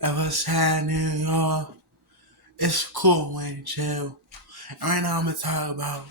And what's happening, y'all? It's cool when you chill. And right now I'm gonna talk about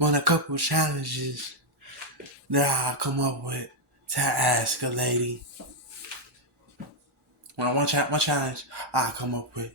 a couple challenges that I come up with to ask a lady. One challenge I come up with.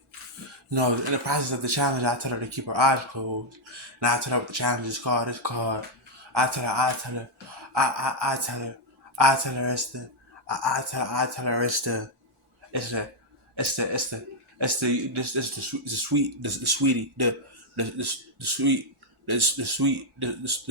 In the process of the challenge, I tell her to keep her eyes closed. And I tell her what the challenge is called. It's called. I tell her, I tell her I tell her it's the, the sweetie, the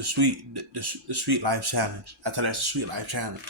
sweet, the sweet life challenge. I tell her it's a sweet life challenge.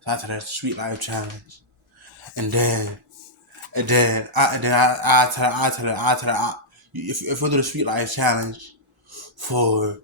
So I tell her it's a sweet life challenge. And then, I tell her, if we do the sweet life challenge for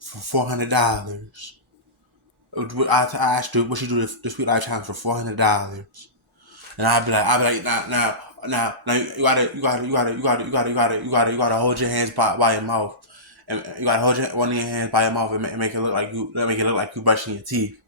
$400, I asked her, would she do the sweet life challenge for $400? And now, you gotta hold your hands by your mouth, and you gotta hold one of your hands by your mouth and make it look like you brushing your teeth.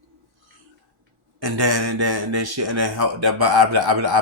And then shit, and then help that. But I be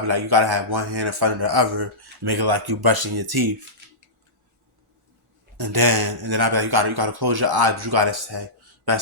like, you gotta have one hand in front of the other and make it like you brushing your teeth. And then I be like, you gotta close your eyes, but you gotta be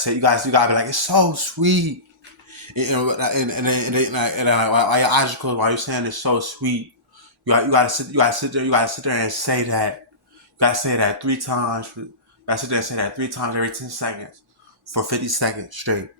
like, it's so sweet. And then like, while your eyes are closed, while you're saying it's so sweet, you gotta sit there and say that. You gotta say that 3 times. You gotta sit there and say that 3 times every 10 seconds for 50 seconds straight.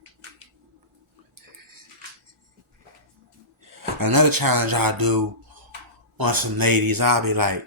Another challenge I do on some ladies, I'll be like,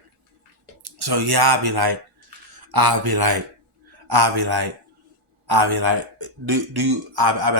so yeah, I'll be like, I'll be like, I'll be like, do you? I'll be like,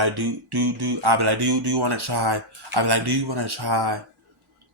I'll be like, do you want to try? I'll be like, do you want to try?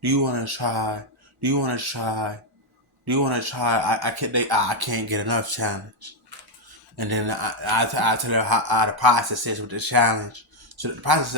Do you want to try? Do you want to try? Do you want to try? I can't get enough challenge. And then I tell her how the process is with the challenge. So the process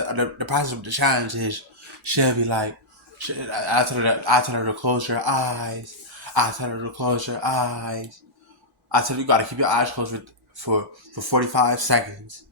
of the challenge is she'll be like, I tell her to close her eyes. I tell her to close her eyes. I tell her you gotta keep your eyes closed for 45 seconds.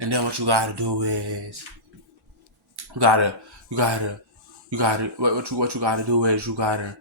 And then what you gotta do is you gotta you gotta what you gotta do is you gotta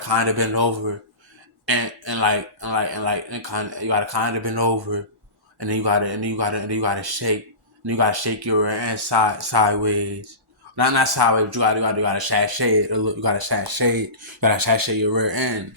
kind of bend over and kind of you gotta kind of bend over, and then you gotta shake, and you gotta shake your hand sideways. Not sideways, but you gotta sashay it. You gotta sashay your rear end,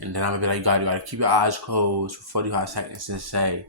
and then I'm gonna be like, you gotta keep your eyes closed for 45 seconds and say,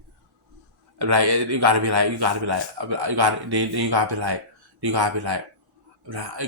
like, you gotta be like, then you gotta be like, you gotta be like, you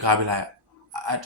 gotta be like, I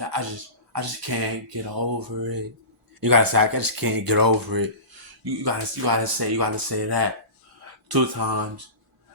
just can't get over it. You gotta say, I just can't get over it. You gotta say that 2 times.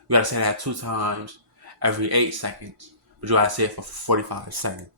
You gotta say that 2 times every 8 seconds. But you gotta say it for 45 seconds.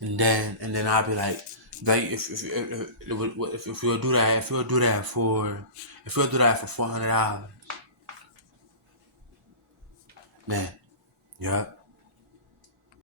And then I'll be like, if you'll do that, if you'll do that for $400, then yeah.